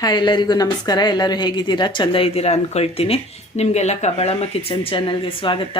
Hi ಎಲ್ಲರಿಗೂ ನಮಸ್ಕಾರ. ಎಲ್ಲರೂ ಹೇಗಿದ್ದೀರಾ? ಚೆಂದ ಇದ್ದೀರಾ ಅಂದ್ಕೊಳ್ತೀನಿ. ನಿಮಗೆಲ್ಲ ಕಬಳಮ್ಮ ಕಿಚನ್ ಚಾನಲ್ಗೆ ಸ್ವಾಗತ.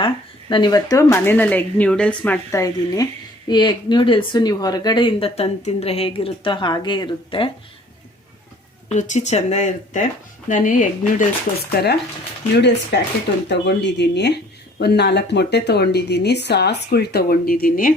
ನಾನಿವತ್ತು ಮನೆಯಲ್ಲಿ ಎಗ್ ನ್ಯೂಡಲ್ಸ್ ಮಾಡ್ತಾ ಇದ್ದೀನಿ. ಈ ಎಗ್ ನ್ಯೂಡಲ್ಸು ನೀವು ಹೊರಗಡೆಯಿಂದ ತಂದು ತಿಂದರೆ ಹೇಗಿರುತ್ತೋ ಹಾಗೇ ಇರುತ್ತೆ, ರುಚಿ ಚೆಂದ ಇರುತ್ತೆ. ನಾನು ಈ ಎಗ್ ನ್ಯೂಡಲ್ಸ್ಗೋಸ್ಕರ ನ್ಯೂಡಲ್ಸ್ ಪ್ಯಾಕೆಟ್ ಒಂದು ತೊಗೊಂಡಿದ್ದೀನಿ, ಒಂದು 4 ಮೊಟ್ಟೆ ತೊಗೊಂಡಿದ್ದೀನಿ, ಸಾಸ್ಗಳು ತೊಗೊಂಡಿದ್ದೀನಿ,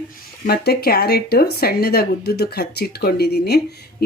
ಮತ್ತು ಕ್ಯಾರೆಟು ಸಣ್ಣದಾಗಿ ಉದ್ದುದಕ್ಕೆ ಹಚ್ಚಿಟ್ಕೊಂಡಿದ್ದೀನಿ,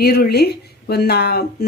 ಈರುಳ್ಳಿ ಒಂದು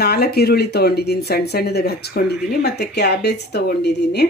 4 ಈರುಳ್ಳಿ ತೊಗೊಂಡಿದ್ದೀನಿ, ಸಣ್ಣದಾಗಿ ಹಚ್ಕೊಂಡಿದ್ದೀನಿ, ಮತ್ತು ಕ್ಯಾಬೇಜ್ ತೊಗೊಂಡಿದ್ದೀನಿ,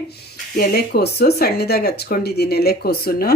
ಎಲೆಕೋಸು ಸಣ್ಣದಾಗಿ ಹಚ್ಕೊಂಡಿದ್ದೀನಿ. ಎಲೆಕೋಸನ್ನು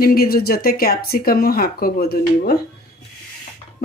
ನಿಮ್ಗೆ ಇದ್ರ ಜೊತೆ ಕ್ಯಾಪ್ಸಿಕಮ್ಮು ಹಾಕ್ಕೋಬೋದು ನೀವು,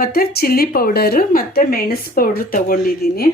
ಮತ್ತು ಚಿಲ್ಲಿ ಪೌಡರು ಮತ್ತು ಮೆಣಸು ಪೌಡ್ರು ತೊಗೊಂಡಿದ್ದೀನಿ.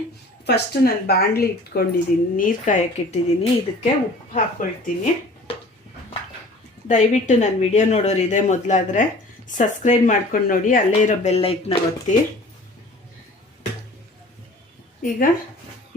ಫಸ್ಟ್ ನಾನು ಬಾಣಲಿ ಇಟ್ಕೊಂಡಿದ್ದೀನಿ, ನೀರು ಕಾಯಕ್ಕೆ ಇಟ್ಟಿದ್ದೀನಿ. ಇದಕ್ಕೆ ಉಪ್ಪು ಹಾಕ್ಕೊಳ್ತೀನಿ. ದಯವಿಟ್ಟು ನನ್ನ ವಿಡಿಯೋ ನೋಡೋರು ಇದೆ ಮೊದಲಾದರೆ ಸಬ್ಸ್ಕ್ರೈಬ್ ಮಾಡ್ಕೊಂಡು ನೋಡಿ, ಅಲ್ಲೇ ಇರೋ ಬೆಲ್ ಐಕನ್ನ ಒತ್ತಿ. ಈಗ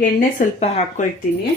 ಎಣ್ಣೆ ಸ್ವಲ್ಪ ಹಾಕ್ಕೊಳ್ತೀನಿ.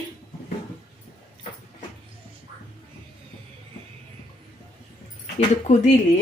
ಇದು ಕುದೀಲಿ,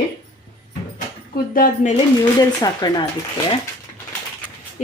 ಕುದ್ದಾದ್ಮೇಲೆ ನ್ಯೂಡಲ್ಸ್ ಹಾಕೋಣ ಅದಕ್ಕೆ.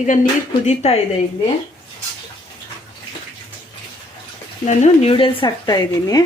ಈಗ ನೀರು ಕುದೀತಾ ಇದೆ. ಇಲ್ಲಿ ನಾನು ನ್ಯೂಡಲ್ಸ್ ಹಾಕ್ತಾ ಇದ್ದೀನಿ.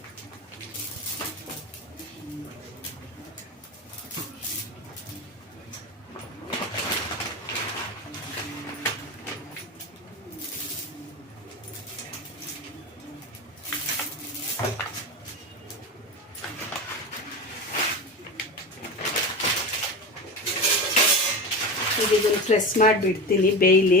ಈಗ ಇದನ್ನು ಪ್ರೆಸ್ ಮಾಡಿಬಿಡ್ತೀನಿ ಬೇಯಲಿ.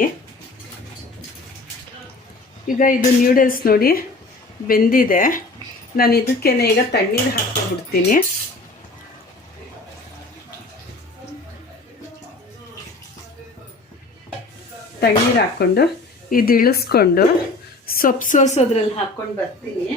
ಈಗ ಇದು ನ್ಯೂಡಲ್ಸ್ ನೋಡಿ ಬೆಂದಿದೆ. ನಾನು ಇದಕ್ಕೇನೆ ಈಗ ತಣ್ಣೀರು ಹಾಕ್ಕೊಬಿಡ್ತೀನಿ. ತಣ್ಣೀರು ಹಾಕ್ಕೊಂಡು ಇದು ಇಳಿಸ್ಕೊಂಡು ಸೊಪ್ಪು ಸೋಸೋದ್ರಲ್ಲಿ ಹಾಕ್ಕೊಂಡು ಬರ್ತೀನಿ.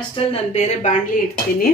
ಅಷ್ಟರಲ್ಲಿ ನಾನು ಬೇರೆ ಬಾಣಲಿ ಇಡ್ತೀನಿ.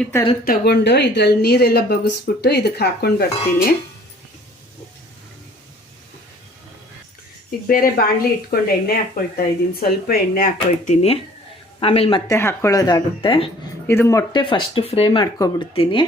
ಈ ಥರದ್ದು ತಗೊಂಡು ಇದರಲ್ಲಿ ನೀರೆಲ್ಲ ಬಗ್ಗಿಸ್ಬಿಟ್ಟು ಇದಕ್ಕೆ ಹಾಕ್ಕೊಂಡು ಬರ್ತೀನಿ. ಈಗ ಬೇರೆ ಬಾಣಲಿ ಇಟ್ಕೊಂಡು ಎಣ್ಣೆ ಹಾಕ್ಕೊಳ್ತಾ ಇದ್ದೀನಿ. ಸ್ವಲ್ಪ ಎಣ್ಣೆ ಹಾಕ್ಕೊಳ್ತೀನಿ, ಆಮೇಲೆ ಮತ್ತೆ ಹಾಕ್ಕೊಳ್ಳೋದಾಗುತ್ತೆ. ಇದು ಮೊಟ್ಟೆ ಫಸ್ಟು ಫ್ರೈ ಮಾಡ್ಕೊಬಿಡ್ತೀನಿ.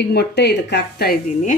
ಈಗ ಮೊಟ್ಟೆ ಇದಕ್ಕೆ ಹಾಕ್ತಾ ಇದ್ದೀನಿ.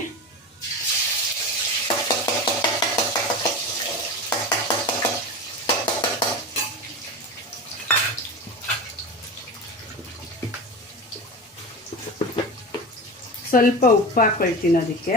ಸ್ವಲ್ಪ ಉಪ್ಪು ಹಾಕ್ಕೊಳ್ತೀನಿ ಅದಕ್ಕೆ.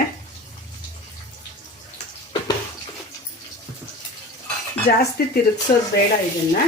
ಜಾಸ್ತಿ ತಿರುಗಿಸೋದು ಬೇಡ ಇದನ್ನು.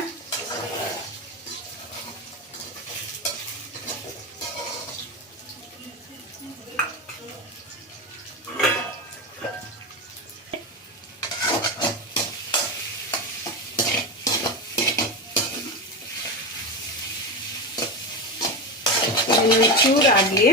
ಚೂರಾಗಲಿ,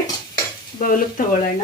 ಬೌಲಿಗೆ ತಗೊಳ್ಳೋಣ.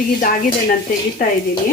ಈಗ ಇದಾಗಿದೆ, ನಾನು ತೆಗಿತಾ ಇದ್ದೀನಿ.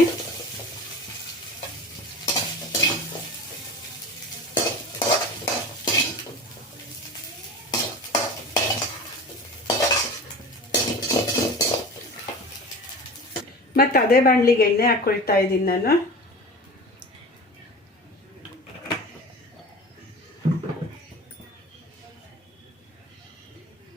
ಮತ್ತು ಅದೇ ಬಾಣಲಿಗೆ ಎಣ್ಣೆ ಹಾಕ್ಕೊಳ್ತಾ ಇದ್ದೀನಿ ನಾನು.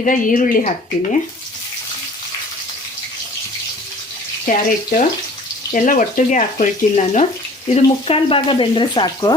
ಈಗ ಈರುಳ್ಳಿ ಹಾಕ್ತೀನಿ, ಕ್ಯಾರೆಟ್, ಎಲ್ಲ ಒಟ್ಟಿಗೆ ಹಾಕ್ಕೊಳ್ತೀನಿ ನಾನು. ಇದು 3/4 ಭಾಗ ಬೆಂದರೆ ಸಾಕು.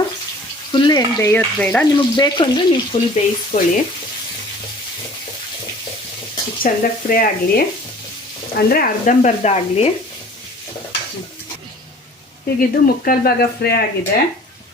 ಫುಲ್ ಏನು ಬೇಯೋದು ಬೇಡ, ನಿಮಗೆ ಬೇಕು ಅಂದರೆ ನೀವು ಫುಲ್ ಬೇಯಿಸ್ಕೊಳ್ಳಿ. ಚೆಂದಾಗಿ ಫ್ರೈ ಆಗಲಿ, ಅಂದರೆ ಅರ್ಧಂಬರ್ಧ ಆಗಲಿ. ಈಗ ಇದು ಮುಕ್ಕಾಲು ಭಾಗ ಫ್ರೈ ಆಗಿದೆ.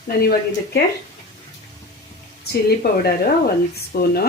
ನಾನು ಇವಾಗ ಇದಕ್ಕೆ ಚಿಲ್ಲಿ ಪೌಡರು 1 ಸ್ಪೂನು.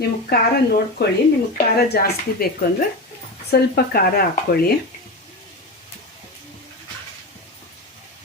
ನಿಮಗೆ ಖಾರ ನೋಡ್ಕೊಳ್ಳಿ, ನಿಮಗೆ ಖಾರ ಜಾಸ್ತಿ ಬೇಕು ಅಂದರೆ ಸ್ವಲ್ಪ ಖಾರ ಹಾಕ್ಕೊಳ್ಳಿ.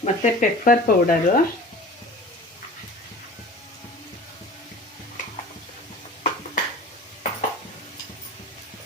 ಮತ್ತು ಪೆಪ್ಪರ್ ಪೌಡರು,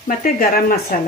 ಮತ್ತು ಗರಂ ಮಸಾಲ.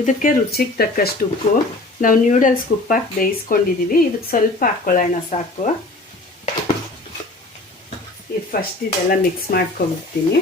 ಇದಕ್ಕೆ ರುಚಿಗೆ ತಕ್ಕಷ್ಟು ಉಪ್ಪು. ನಾವು ನ್ಯೂಡಲ್ಸ್ಗೆ ಉಪ್ಪು ಹಾಕಿ ಬೇಯಿಸ್ಕೊಂಡಿದ್ದೀವಿ, ಇದಕ್ಕೆ ಸ್ವಲ್ಪ ಹಾಕ್ಕೊಳ್ಳೋಣ ಸಾಕು. ಇದು ಫಸ್ಟ್ ಇದೆಲ್ಲ ಮಿಕ್ಸ್ ಮಾಡ್ಕೊಂಡ್ಬಿಡ್ತೀನಿ.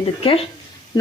ಇದಕ್ಕೆ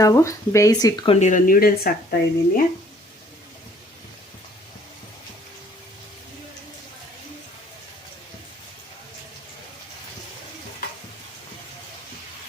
ನಾವು ಬೇಯಿಸಿಟ್ಕೊಂಡಿರೋ ನ್ಯೂಡಲ್ಸ್ ಹಾಕ್ತಾ ಇದ್ದೀನಿ.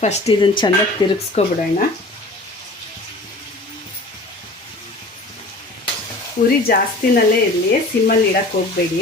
ಫಸ್ಟ್ ಇದನ್ನು ಚೆಂದಾಗಿ ತಿರುಗಿಸ್ಕೊಬಿಡೋಣ. ಉರಿ ಜಾಸ್ತಿನಲ್ಲೇ ಇರಲಿ, ಸಿಮ್ಮಲ್ಲಿ ಇಡಕ್ಕೆ ಹೋಗಬೇಡಿ.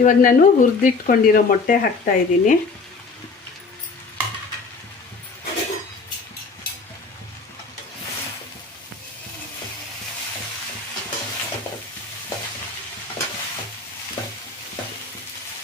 ಇವಾಗ ನಾನು ಹುರಿದಿಟ್ಕೊಂಡಿರೋ ಮೊಟ್ಟೆ ಹಾಕ್ತಾ ಇದ್ದೀನಿ.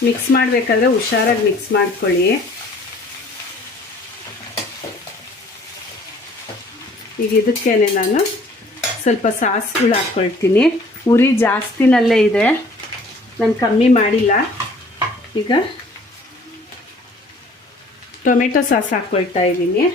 ಮಿಕ್ಸ್ ಮಾಡಬೇಕಾದ್ರೆ ಹುಷಾರಾಗಿ ಮಿಕ್ಸ್ ಮಾಡ್ಕೊಳ್ಳಿ. ಈಗ ಇದಕ್ಕೇನೆ ನಾನು ಸ್ವಲ್ಪ ಸಾಸ್ಗಳು ಹಾಕ್ಕೊಳ್ತೀನಿ. ಉರಿ ಜಾಸ್ತಿನಲ್ಲೇ ಇದೆ, ನಾನು ಕಮ್ಮಿ ಮಾಡಿಲ್ಲ. ಈಗ ಟೊಮೆಟೊ ಸಾಸ್ ಹಾಕ್ಕೊಳ್ತಾ ಇದ್ದೀನಿ.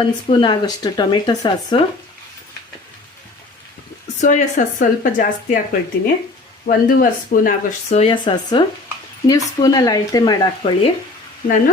1 ಸ್ಪೂನ್ ಆಗೋಷ್ಟು ಟೊಮೆಟೊ ಸಾಸು. ಸೋಯಾ ಸಾಸ್ ಸ್ವಲ್ಪ ಜಾಸ್ತಿ ಹಾಕ್ಕೊಳ್ತೀನಿ, 1.5 ಸ್ಪೂನ್ ಆಗೋಷ್ಟು ಸೋಯಾ ಸಾಸು. ನೀವು ಸ್ಪೂನಲ್ಲಿ ಅಳತೆ ಮಾಡಿ ಹಾಕ್ಕೊಳ್ಳಿ. ನಾನು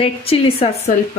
ರೆಡ್ ಚಿಲ್ಲಿ ಸಾಸ್ ಸ್ವಲ್ಪ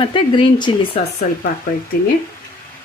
ಮತ್ತು ಗ್ರೀನ್ ಚಿಲ್ಲಿ ಸಾಸ್ ಸ್ವಲ್ಪ ಹಾಕ್ಕೊಳ್ತೀನಿ.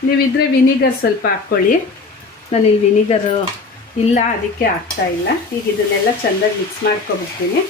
ನೀವಿದ್ರೆ ವಿನಿಗರ್ ಸ್ವಲ್ಪ ಹಾಕ್ಕೊಳ್ಳಿ. ನಾನಿಲ್ಲಿ ವಿನಿಗರು ಇಲ್ಲ, ಅದಕ್ಕೆ ಹಾಕ್ತಾಯಿಲ್ಲ. ಈಗ ಇದನ್ನೆಲ್ಲ ಚೆಂದಾಗಿ ಮಿಕ್ಸ್ ಮಾಡ್ಕೊಬಿಡ್ತೀನಿ.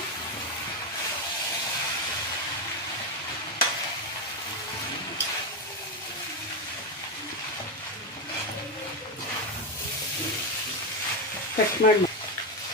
ಕಟ್ ಮಾಡಿ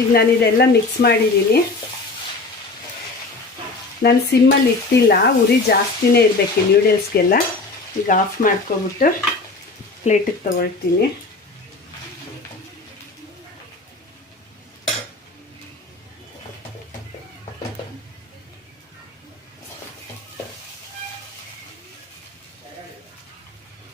ಈಗ ನಾನು ಇದೆಲ್ಲ ಮಿಕ್ಸ್ ಮಾಡಿದ್ದೀನಿ. ನಾನು ಸಿಮ್ಮಲ್ಲಿ ಇಟ್ಟಿಲ್ಲ, ಉರಿ ಜಾಸ್ತಿನೇ ಇರಬೇಕು ನ್ಯೂಡಲ್ಸ್ಗೆಲ್ಲ. ಈಗ ಆಫ್ ಮಾಡ್ಕೊಬಿಟ್ಟು ಪ್ಲೇಟಿಗೆ ತೊಗೊಳ್ತೀನಿ.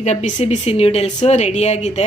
ಈಗ ಬಿಸಿ ಬಿಸಿ ನ್ಯೂಡಲ್ಸು ರೆಡಿಯಾಗಿದೆ.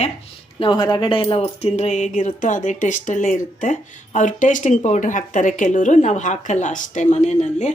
ನಾವು ಹೊರಗಡೆ ಎಲ್ಲ ಹೋಗಿ ತಿಂದರೆ ಹೇಗಿರುತ್ತೋ ಅದೇ ಟೇಸ್ಟಲ್ಲೇ ಇರುತ್ತೆ. ಅವ್ರು ಟೇಸ್ಟಿಂಗ್ ಪೌಡ್ರ್ ಹಾಕ್ತಾರೆ ಕೆಲವರು, ನಾವು ಹಾಕಲ್ಲ ಅಷ್ಟೇ ಮನೆಯಲ್ಲಿ.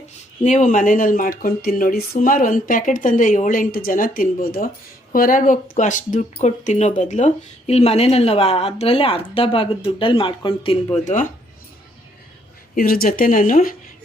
ನೀವು ಮನೆಯಲ್ಲಿ ಮಾಡ್ಕೊಂಡು ತಿನ್ನೋಡಿ. ಸುಮಾರು 1 ಪ್ಯಾಕೆಟ್ ತಂದರೆ 7-8 ಜನ ತಿನ್ಬೋದು. ಹೊರಗೆ ಹೋಗಿ ಅಷ್ಟು ದುಡ್ಡು ಕೊಟ್ಟು ತಿನ್ನೋ ಬದಲು ಇಲ್ಲಿ ಮನೆಯಲ್ಲಿ ನಾವು ಅದರಲ್ಲೇ ಅರ್ಧ ಭಾಗದ ದುಡ್ಡಲ್ಲಿ ಮಾಡ್ಕೊಂಡು ತಿನ್ಬೋದು. ಇದ್ರ ಜೊತೆ ನಾನು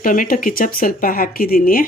ಟೊಮೆಟೊ ಕಿಚಪ್ ಸ್ವಲ್ಪ ಹಾಕಿದ್ದೀನಿ.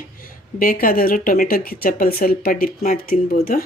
ಬೇಕಾದವರು ಟೊಮೆಟೊ ಕಿಚಪ್ಪಲ್ಲಿ ಸ್ವಲ್ಪ ಡಿಪ್ ಮಾಡಿ ತಿನ್ಬೋದು.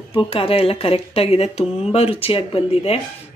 ಉಪ್ಪು ಖಾರ ಎಲ್ಲ ಕರೆಕ್ಟಾಗಿದೆ, ತುಂಬ ರುಚಿಯಾಗಿ ಬಂದಿದೆ.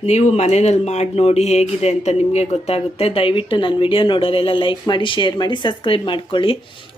ನೀವು ಮನೆಯಲ್ಲಿ ಮಾಡಿ ನೋಡಿ ಹೇಗಿದೆ ಅಂತ ನಿಮಗೆ ಗೊತ್ತಾಗುತ್ತೆ. ದಯವಿಟ್ಟು ನನ್ನ ವಿಡಿಯೋ ನೋಡೋರೆಲ್ಲ ಲೈಕ್ ಮಾಡಿ, ಶೇರ್ ಮಾಡಿ, ಸಬ್ಸ್ಕ್ರೈಬ್ ಮಾಡ್ಕೊಳ್ಳಿ.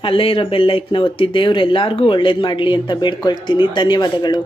ಅಲ್ಲೇ ಇರೋ ಬೆಲ್ ಐಕನ್ನ ಒತ್ತಿ ದೇವ್ರು ಎಲ್ಲರಿಗೂ ಒಳ್ಳೇದು ಮಾಡಲಿ ಅಂತ ಬೇಡ್ಕೊಳ್ತೀನಿ. ಧನ್ಯವಾದಗಳು.